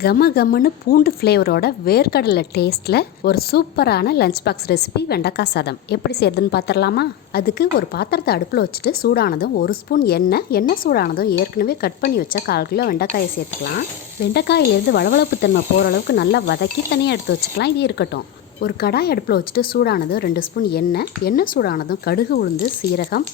கம கம்முன்னு பூண்டு ஃப்ளேவரோட வேர்க்கடலை டேஸ்ட்டில் ஒரு சூப்பரான லஞ்ச் பாக்ஸ் ரெசிபி வெண்டைக்காய் சாதம் எப்படி செய்யறதுன்னு பார்த்துடலாமா? அதுக்கு ஒரு பாத்திரத்தை அடுப்பில் வச்சுட்டு சூடானதும் 1 ஸ்பூன் எண்ணெய் சூடானதும் ஏற்கனவே கட் பண்ணி வச்ச 1/4 கிலோ வெண்டைக்காயை சேர்த்துக்கலாம். வெண்டைக்காயிலேருந்து வளவளப்பு தன்மை போகிற அளவுக்கு நல்லா வதக்கி தனியாக எடுத்து வச்சுக்கலாம். இது இருக்கட்டும். ஒரு கடாய் அடுப்பில் வச்சுட்டு சூடானதும் 2 ஸ்பூன் எண்ணெய் சூடானதும் கடுகு, உளுந்து, சீரகம்,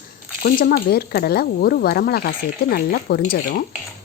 கொஞ்சமாக வேர்க்கடலை, 1 வரமிளகாய் சேர்த்து நல்லா பொரிஞ்சதும்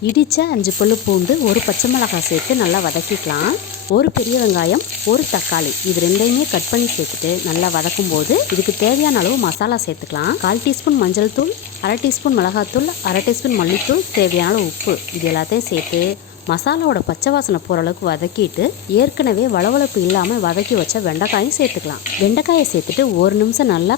இடித்த 5 பல்லு பூண்டு, 1 பச்சை மிளகாய் சேர்த்து நல்லா வதக்கிக்கலாம். 1 பெரிய வெங்காயம், 1 தக்காளி, இது ரெண்டையுமே கட் பண்ணி சேர்த்துட்டு நல்லா வதக்கும் போது இதுக்கு தேவையான அளவு மசாலா சேர்த்துக்கலாம். 1/4 டீஸ்பூன் மஞ்சள் தூள், 1/2 டீஸ்பூன் மிளகாத்தூள், 1/2 டீஸ்பூன் மல்லித்தூள், தேவையான அளவு உப்பு, இது எல்லாத்தையும் சேர்த்து மசாலாவோட பச்சை வாசனை போகிற அளவுக்கு வதக்கிட்டு ஏற்கனவே வளவளப்பு இல்லாமல் வதக்கி வச்ச வெண்டைக்காயும் சேர்த்துக்கலாம். வெண்டைக்காயை சேர்த்துட்டு 1 நிமிஷம் நல்லா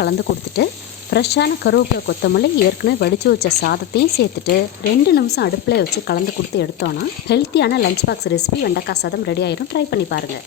கலந்து கொடுத்துட்டு ஃப்ரெஷ்ஷான கருவேப்பிலை, கொத்தமல்லி, ஏற்கனவே வடித்து வச்ச சாதத்தையும் சேர்த்துட்டு 2 நிமிஷம் அடுப்பில் வச்சு கலந்து கொடுத்து எடுத்தோன்னா ஹெல்த்தியான லஞ்ச் பாக்ஸ் ரெசிபி வெண்டைக்காய் சாதம் ரெடி ஆயிடும். ட்ரை பண்ணி பாருங்கள்.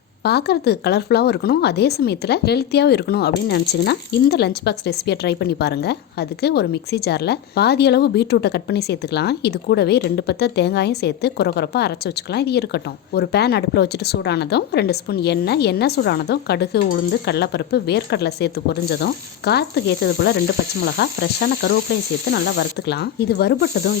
பார்க்குறதுக்கு கலர்ஃபுல்லாகவும் இருக்கணும், அதே சமயத்தில் ஹெல்த்தியாகவும் இருக்கணும் அப்படின்னு நினச்சிங்கன்னா இந்த லஞ்ச் பாக்ஸ் ரெசிபியை ட்ரை பண்ணி பாருங்கள். அதுக்கு ஒரு மிக்ஸி ஜாரில் பாதி அளவு பீட்ரூட்டை கட் பண்ணி சேர்த்துக்கலாம். இது கூடவே 2 பத்தை தேங்காயும் சேர்த்து குறக்குறப்பாக அரைச்சி வச்சுக்கலாம். இது இருக்கட்டும். ஒரு பேன் அடுப்பில் வச்சுட்டு சூடானதும் 2 ஸ்பூன் எண்ணெய் சூடானதும் கடுகு, உளுந்து, கடலைப்பருப்பு, வேர்க்கடலை சேர்த்து பொரிஞ்சதும் காரத்துக்கு ஏற்றது போல் 2 பச்சை மிளகாய், ஃப்ரெஷ்ஷான கருவேப்பிலையும் சேர்த்து நல்லா வறுத்துக்கலாம். இது வறுபட்டதும்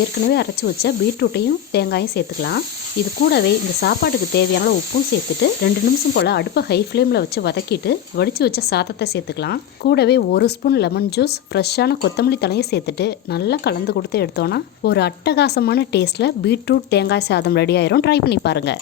ஏற்கனவே அரைச்சி வச்ச பீட்ரூட்டையும் தேங்காயும் சேர்த்துக்கலாம். இது கூடவே இந்த சாப்பாட்டுக்கு தேவையான உப்பும் சேர்த்துட்டு 2 நிமிஷம் போல் அடுப்பை ஹை ஃப்ளேமில் வச்சு வதக்கிட்டு வடித்து வச்ச சாதத்தை சேர்த்துக்கலாம். கூடவே 1 ஸ்பூன் லெமன் ஜூஸ், ஃப்ரெஷ்ஷான கொத்தமல்லி தலையை சேர்த்துட்டு நல்லா கலந்து கொடுத்து எடுத்தோன்னா ஒரு அட்டகாசமான டேஸ்ட்டில் பீட்ரூட் தேங்காய் சாதம் ரெடி ஆயிரும். ட்ரை பண்ணி பாருங்கள்.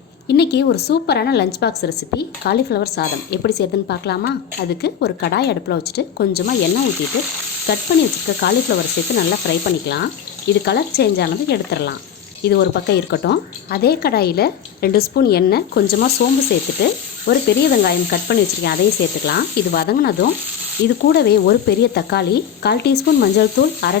இன்றைக்கி ஒரு சூப்பரான லஞ்ச் பாக்ஸ் ரெசிபி காலிஃப்ளவர் சாதம் எப்படி செய்யுதுன்னு பார்க்கலாமா? அதுக்கு ஒரு கடாய் அடுப்பில் வச்சுட்டு கொஞ்சமாக எண்ணெய் ஊற்றிட்டு கட் பண்ணி வச்சுருக்க காலிஃப்ளவர் சேர்த்து நல்லா ஃப்ரை பண்ணிக்கலாம். இது கலர் சேஞ்ச் ஆனதும் எடுத்துடலாம். இது ஒரு பக்கம் இருக்கட்டும். அதே கடாயில் 2 ஸ்பூன் எண்ணெய், கொஞ்சமாக சோம்பு சேர்த்துட்டு ஒரு பெரிய வெங்காயம் கட் பண்ணி வச்சுருக்கேன், அதையும் சேர்த்துக்கலாம். இது வதங்கினதும் இது கூடவே ஒரு பெரிய தக்காளி, 1/4 டீஸ்பூன் மஞ்சள் தூள், 1/2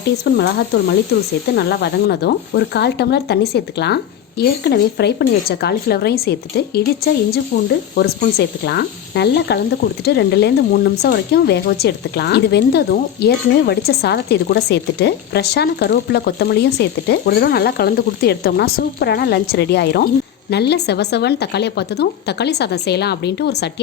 டீஸ்பூன் மிளகாத்தூள், மல்லித்தூள் சேர்த்து நல்லா வதங்கினதும் ஒரு 1/4 டம்ளர் தண்ணி சேர்த்துக்கலாம். ஏற்கனவே ஃப்ரை பண்ணி வச்ச காலிஃப்ளவரையும் சேர்த்துட்டு இடித்த இஞ்சி பூண்டு 1 ஸ்பூன் சேர்த்துக்கலாம். நல்லா கலந்து கொடுத்துட்டு 2லேருந்து 3 நிமிஷம் வரைக்கும் வேக வச்சு எடுத்துக்கலாம். இது வெந்ததும் ஏற்கனவே வடித்த சாதத்தை இது கூட சேர்த்துட்டு ஃப்ரெஷ்ஷான கருவேப்பிலை, கொத்தமல்லியும் சேர்த்துட்டு ஒரு தடவை நல்லா கலந்து கொடுத்து எடுத்தோம்னா சூப்பரான லஞ்ச் ரெடி ஆயிரும். நல்ல செவசவன் தக்காளியை பார்த்ததும் தக்காளி சாதம் செய்யலாம் அப்படின்ட்டு ஒரு சட்டி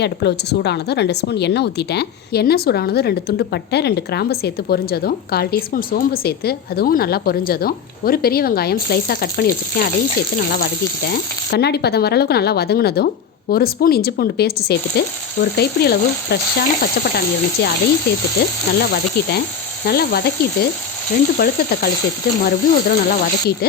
அடுப்பில் வச்சு சூடானதும் 2 ஸ்பூன் எண்ணெய் ஊற்றிட்டேன். எண்ணெய் சூடானதும் 2 துண்டு பட்டை, 2 கிராம்பு சேர்த்து பொரிஞ்சதும் 1/4 டீஸ்பூன் சோம்பு சேர்த்து அதுவும் நல்லா பொரிஞ்சதும் ஒரு பெரிய வெங்காயம் ஸ்லைஸாக கட் பண்ணி வச்சுருக்கேன், அதையும் சேர்த்து நல்லா வதக்கிக்கிட்டேன். கண்ணாடி பதம் வர அளவுக்கு நல்லா வதங்கினதும் 1 ஸ்பூன் இஞ்சி பூண்டு பேஸ்ட்டு சேர்த்துட்டு ஒரு கைப்பிடி அளவு ஃப்ரெஷ்ஷான பச்சை பட்டாணி இருந்துச்சு, அதையும் சேர்த்துட்டு நல்லா வதக்கிட்டேன். நல்லா வதக்கிட்டு 2 பழுத்த தக்காளி சேர்த்துட்டு மறுபடியும் ஒரு தடவை நல்லா வதக்கிட்டு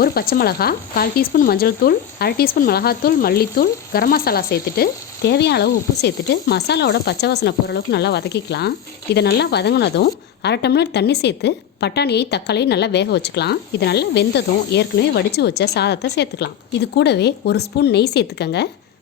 ஒரு பச்சை மிளகா, 1/4 டீஸ்பூன் மஞ்சள் தூள், 1/2 டீஸ்பூன் மிளகாத்தூள், மல்லித்தூள், கரம் மசாலா சேர்த்துட்டு தேவையான அளவு உப்பு சேர்த்துட்டு மசாலாவோட பச்சை வாசனை போகிற அளவுக்கு நல்லா வதக்கிக்கலாம். இதை நல்லா வதங்கினதும் 1/2 டம்ளர் தண்ணி சேர்த்து பட்டாணியை, தக்காளியை நல்லா வேக வச்சுக்கலாம். இது நல்லா வெந்ததும் ஏற்கனவே வடித்து வச்ச சாதத்தை சேர்த்துக்கலாம். இது கூடவே 1 ஸ்பூன் நெய் சேர்த்துக்கங்க.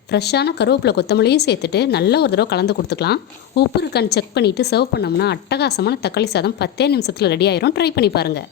ஃப்ரெஷ்ஷான கருவேப்பிலை, கொத்தமல்லியும் சேர்த்துட்டு நல்ல ஒரு தடவை கலந்து கொடுத்துக்கலாம். உப்பு இருக்கான்னு செக் பண்ணிவிட்டு சர்வ் பண்ணோம்னா அட்டகாசமான தக்காளி சாதம் 10 நிமிஷத்தில் ரெடி ஆயிரும். ட்ரை பண்ணி பாருங்கள்.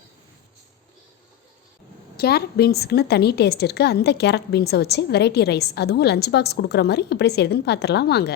கேரட் பீன்ஸுக்குன்னு தனி டேஸ்ட் இருக்குது. அந்த கேரட் பீன்ஸை வச்சு வெரைட்டி ரைஸ், அதுவும் லஞ்ச் பாக்ஸ் கொடுக்குற மாதிரி எப்படி செய்யுதுன்னு பார்த்துடலாம் வாங்க.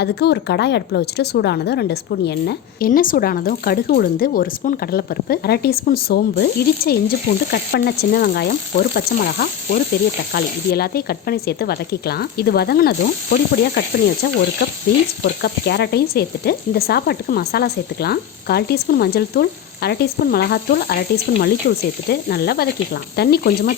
அதுக்கு ஒரு கடாய் அடுப்பில் வச்சுட்டு சூடானதும் 2 ஸ்பூன் எண்ணெய் சூடானதும் கடுகு, உளுந்து, 1 ஸ்பூன் கடலைப்பருப்பு, 1/2 டீஸ்பூன் சோம்பு, இடித்த இஞ்சி பூண்டு, கட் பண்ண சின்ன வெங்காயம், 1 பச்சை மிளகா, 1 பெரிய தக்காளி, இது எல்லாத்தையும் கட் பண்ணி சேர்த்து வதக்கிக்கலாம். இது வதங்கினதும் பொடி பொடியாக கட் பண்ணி வச்ச 1 கப் பீன்ஸ், 1 கப் கேரட்டையும் சேர்த்துட்டு இந்த சாப்பாட்டுக்கு மசாலா சேர்த்துக்கலாம். 1/4 டீஸ்பூன் மஞ்சள் தூள், 1/2 டீஸ்பூன் மிளகாத்தூள், 1/2 டீஸ்பூன் மல்லித்தூள் சேர்த்துட்டு நல்லா வதக்கிக்கலாம். தண்ணி கொஞ்சமாக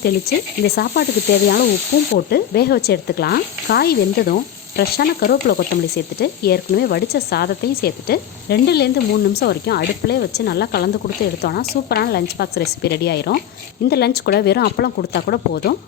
தெளித்து இந்த சாப்பாட்டுக்கு தேவையான உப்பும் போட்டு வேக வச்சு எடுத்துக்கலாம். காய் வெந்ததும் ஃப்ரெஷ்ஷான கருவேப்பிலை, கொத்தமல்லி சேர்த்துட்டு ஏற்கனவே வடித்த சாதத்தையும் சேர்த்துட்டு 2லேருந்து 3 நிமிஷம் வரைக்கும் அடுப்பிலே வச்சு நல்லா கலந்து கொடுத்து எடுத்தோன்னா சூப்பரான லஞ்ச் பாக்ஸ் ரெசிபி ரெடி ஆயிரும். இந்த லஞ்ச் கூட வெறும் அப்பளம் கொடுத்தா கூட போதும்.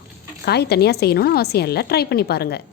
காய் தனியாக செய்யணும்னு அவசியம் இல்லை. ட்ரை பண்ணி பாருங்கள்.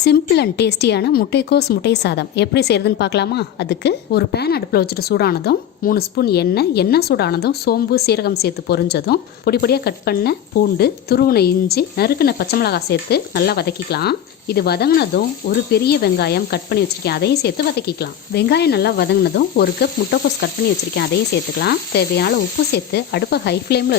சிம்பிள் அண்ட் டேஸ்டியான முட்டைக்கோஸ் முட்டை சாதம் எப்படி செய்யறதுன்னு பார்க்கலாமா? அதுக்கு ஒரு பேன் அடுப்பில் வச்சுட்டு சூடானதும் 3 ஸ்பூன் எண்ணெய் சூடானதும் சோம்பு, சீரகம் சேர்த்து பொரிஞ்சதும் பொடி பொடியாக கட் பண்ண பூண்டு, துருவின இஞ்சி, நறுக்கின பச்சை மிளகாய் சேர்த்து நல்லா வதக்கிக்கலாம். இது வதங்கினதும் ஒரு பெரிய வெங்காயம் கட் பண்ணி வச்சுருக்கேன், அதையும் சேர்த்து வதக்கிக்கலாம். வெங்காயம் நல்லா வதங்கினதும் 1 கப் முட்டைக்கோஸ் கட் பண்ணி வச்சுருக்கேன், அதையும் சேர்த்துக்கலாம். தேவையான உப்பு சேர்த்து அடுப்பை ஹை ஃப்ளேமில்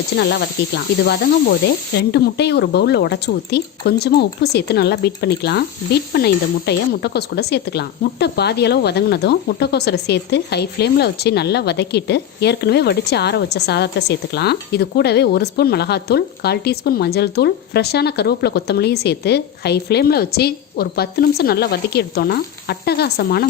வச்சு நல்லா வதக்கிக்கலாம். இது வதங்கும் போதே 2 முட்டையை ஒரு பவுலில் உடச்சி ஊற்றி கொஞ்சமாக உப்பு சேர்த்து நல்லா பீட் பண்ணிக்கலாம். பீட் பண்ண இந்த முட்டையை முட்டைக்கோஸ் கூட சேர்த்துக்கலாம். முட்டை பாதி அளவு வதங்கினதும் முட்டைக்கோஸரை சேர்த்து ஹை ஃப்ளேமில் வச்சு நல்லா வதக்கிட்டு ஏற்கனவே வடித்து ஆற வச்ச சாதத்தை சேர்த்துக்கலாம். இது கூடவே 1 ஸ்பூன் மிளகாத்தூள், 1/4 டீஸ்பூன் மஞ்சள் தூள், ஃப்ரெஷ்ஷான கருவேப்பிலை கொத்தமல்லியும் சேர்த்து ஹை ஃப்ளேமில் வச்சு ஒரு 10 நிமிஷம் நல்லா வதக்கி எடுத்தோன்னா அட்டகாசமான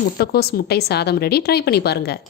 முட்டைக்கோஸ் முட்டை சாதம் ரெடி. ட்ரை பண்ணி பாருங்கள்.